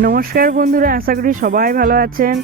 নমস্কার বন্ধুরা, আশা করি সবাই ভালো আছেন।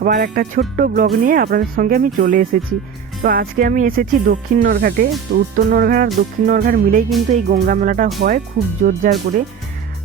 আবার একটা ছোট্ট ব্লগ নিয়ে আপনাদের সঙ্গে আমি চলে এসেছি। তো আজকে আমি এসেছি দক্ষিণ নরঘাটে। তো উত্তর নরঘাট আর দক্ষিণ নরঘাট মিলেই কিন্তু এই গঙ্গা মেলাটা হয় খুব জোরজার করে।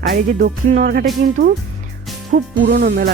আর এই যে দক্ষিণ নরঘাটে কিন্তু খুব পুরনো মেলা,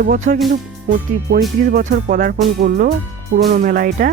এবছর কিন্তু 35 বছর পদার্পণ করলো পুরনো মেলা এটা।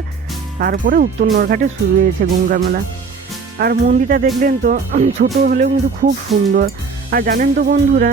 তারপরে উত্তর নরঘাটে শুরু হয়েছে গঙ্গা মেলা। আর মন্দিরটা দেখলেন তো, ছোট হলেও কিন্তু খুব সুন্দর। আর জানেন তো বন্ধুরা,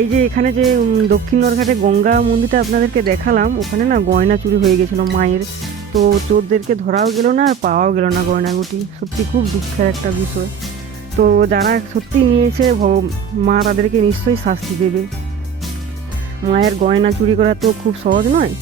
এই যে এখানে যে দক্ষিণ নরঘাটে গঙ্গা মন্দিরটা আপনাদেরকে দেখালাম, ওখানে না গয়না চুরি হয়ে গেছিলো মায়ের। তো চোরদেরকে ধরাও গেল না আর পাওয়াও গেল না গয়নাগুটি। সত্যি খুব দুঃখের একটা বিষয়। তো যারা সত্যি নিয়েছে মা তাদেরকে নিশ্চয়ই শাস্তি দেবে। মায়ের গয়না চুরি করা তো খুব সহজ নয়।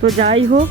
তো যাই হোক,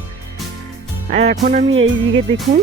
এখন আমি এই দিকে দেখুন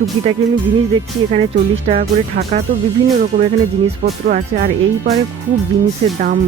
টুকিটাকি আমি জিনিস দেখছি। এখানে 40 টাকা করে টাকা, তো বিভিন্ন রকম এখানে জিনিসপত্র আছে। আর এই পারে খুব জিনিসের দাম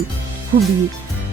খুবই।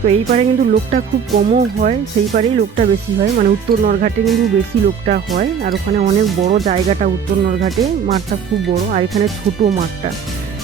তো এই পারে কিন্তু লোকটা খুব কমও হয়, সেই পারেই লোকটা বেশি হয়। মানে উত্তর নরঘাটে কিন্তু বেশি লোকটা হয়। আর ওখানে অনেক বড় জায়গাটা উত্তর নরঘাটে, মাঠটা খুব বড়। আর এখানে ছোট মাঠটা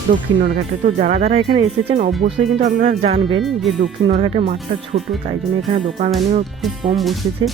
দক্ষিণ নরঘাটে। তো যারা যারা এখানে এসেছেন অবশ্যই কিন্তু আপনারা জানবেন যে দক্ষিণ নরঘাটের মাঠটা ছোট, তাই জন্য এখানে দোকানেও খুব কম বসেছে।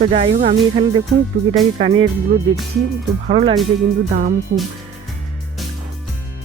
তো যাই হোক, আমি এখানে দেখুন টুকিটাকি কানেরগুলো দেখছি, তো ভালো লাগছে, কিন্তু দাম খুব।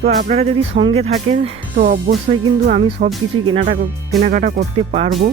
তো আপনারা যদি সঙ্গে থাকেন তো অবশ্যই কিন্তু আমি সব কিছুই কেনাকাটা করতে পারবো।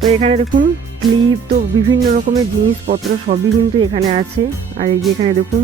তো এখানে দেখুন ক্লিপ, তো বিভিন্ন রকমের জিনিসপত্র সবই কিন্তু এখানে আছে। আর এই যে এখানে দেখুন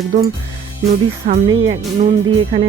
একদম নদীর সামনেই নুন দিয়ে এখানে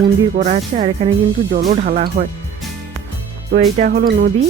মন্দির করা আছে। আর এখানে কিন্তু জলও ঢালা হয়। তো এইটা হলো নদী।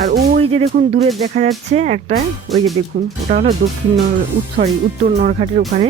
আর ওই যে দেখুন দূরে দেখা যাচ্ছে একটা, ওই যে দেখুন ওটা হলো উত্তর নরঘাটের ওখানে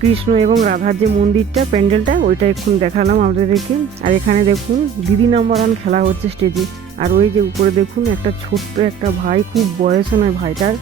কৃষ্ণ এবং রাধার যে মন্দিরটা, প্যান্ডেলটা, ওইটা এখন দেখালাম আপনাদেরকে। আর এখানে দেখুন দিদি নাম্বার 1 খেলা হচ্ছে স্টেজে। আর ওই যে উপরে দেখুন একটা ছোট্ট একটা ভাই, খুব বয়সও নয় ভাইটার।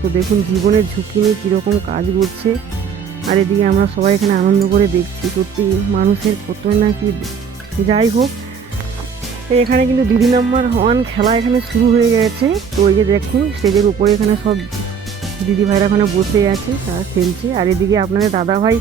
তো দেখুন জীবনের ঝুঁকি নিয়ে কীরকম কাজ করছে। আর এদিকে আমরা সবাই এখানে আনন্দ করে দেখছি। সত্যি মানুষের কত না কি। যাই হোক, এখানে কিন্তু দিদি নাম্বার 1 খেলা এখানে শুরু হয়ে গেছে। তো ওই যে দেখুন স্টেজের উপরে এখানে সব দিদি ভাইরা ওখানে বসে আছে, তারা খেলছে। আর এদিকে আপনাদের দাদা ভাই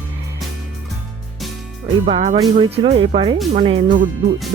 ওই বাড়াবাড়ি হয়েছিল এপারে, মানে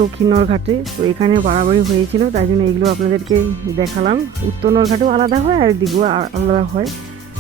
দক্ষিণ নরঘাটে। তো এখানে বাড়াবাড়ি হয়েছিল, তাই জন্য এগুলো আপনাদেরকে দেখালাম। উত্তর নরঘাটেও আলাদা হয় আর এদিকেও আলাদা হয়।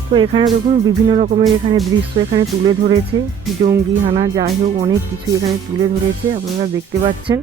তো এখানে দেখুন বিভিন্ন রকমের এখানে দৃশ্য এখানে তুলে ধরেছে, জঙ্গি হানা, যাই হোক অনেক কিছু এখানে তুলে ধরেছে, আপনারা দেখতে পাচ্ছেন।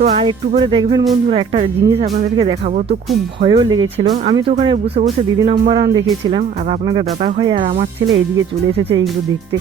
তো আর একটু পরে দেখবেন বন্ধুরা, একটা জিনিস আপনাদেরকে দেখাবো। তো খুব ভয়ও লেগেছিল। আমি তো ওখানে বসে বসে দিদি নাম্বার 1 দেখেছিলাম। আর আপনাদের দাদা ভাই আর আমার ছেলে এদিকে চলে এসেছে এইগুলো দেখতে।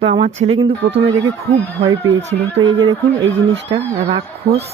তো আমার ছেলে কিন্তু প্রথমে দেখে খুব ভয় পেয়েছিল। তো এই যে দেখুন এই জিনিসটা রাক্ষস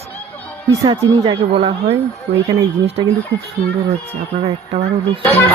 পিশাচিনি যাকে বলা হয়। তো এইখানে এই জিনিসটা কিন্তু খুব সুন্দর হচ্ছে, আপনারা একটাবার হলেও শুনুন।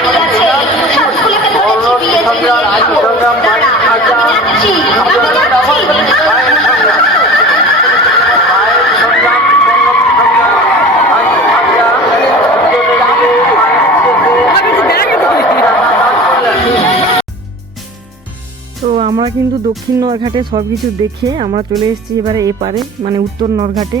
তো আমরা কিন্তু দক্ষিণ নরঘাটে সব কিছু দেখে আমরা চলে এসেছি এবারে এপারে, মানে উত্তর নরঘাটে।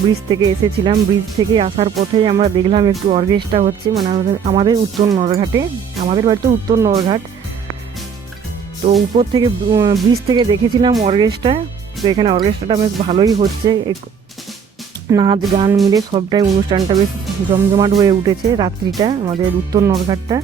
ব্রিজ থেকে এসেছিলাম। ব্রিজ থেকে আসার পথেই আমরা দেখলাম একটু অর্কেস্ট্রা হচ্ছে, মানে আমাদের উত্তর নরঘাটে, আমাদের বাড়ি তো উত্তর নরঘাট। তো উপর থেকে ব্রিজ থেকে দেখেছিলাম অর্কেস্ট্রা। তো এখানে অর্কেস্ট্রাটা বেশ ভালোই হচ্ছে, নাচ গান মিলে সবটাই অনুষ্ঠানটা বেশ জমজমাট হয়ে উঠেছে রাত্রিটা, আমাদের উত্তর নরঘাটটা।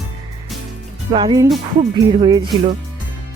তো আজ কিন্তু খুব ভিড় হয়েছিল।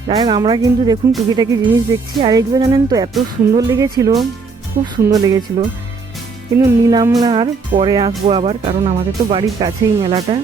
যাই হোক, আমরা কিন্তু দেখুন টুকিটাকি জিনিস দেখছি। আর এগুলো জানেন তো এত সুন্দর লেগেছিল, খুব সুন্দর লেগেছিল। কিন্তু নিলাম না, আর পরে আসবো আবার, কারণ আমাদের তো বাড়ির কাছেই মেলাটা।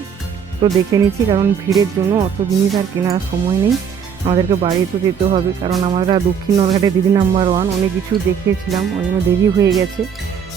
তো দেখে নিচ্ছি, কারণ ভিড়ের জন্য অত জিনিস আর কেনার সময় নেই, আমাদেরকে বাড়ি তো যেতে হবে। কারণ আমরা দক্ষিণ নরঘাটে দিদি নাম্বার 1 অনেক কিছু দেখিয়েছিলাম, ওই জন্য দেরি হয়ে গেছে।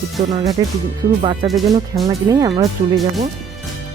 উত্তর নরঘাটে শুধু বাচ্চাদের জন্য খেলনা কিনেই আমরা চলে যাব।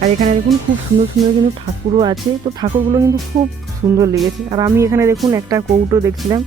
আর এখানে দেখুন খুব সুন্দর সুন্দর কিন্তু ঠাকুরও আছে। তো ঠাকুরগুলো কিন্তু খুব সুন্দর লেগেছে। আর আমি এখানে দেখুন একটা কৌটো দেখছিলাম,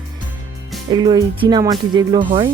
এগুলো এই চীনামাটি যেগুলো হয়,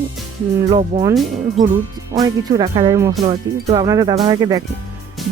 লবণ হলুদ অনেক কিছু রাখা যায় মশলাপাতি। তো আপনাদের দাদাভাইকে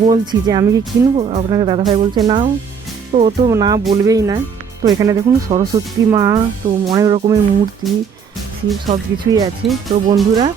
বলছি যে আমি কি কিনবো, আপনাদের দাদাভাই বলছে নাও। তো ও তো না বলবেই না। তো এখানে দেখুন সরস্বতী মা, তো অনেক রকমের মূর্তি, শিব, সব কিছুই আছে। তো বন্ধুরা,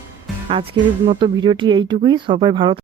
আজকের মতো ভিডিওটি এইটুকুই। সবাই ভালো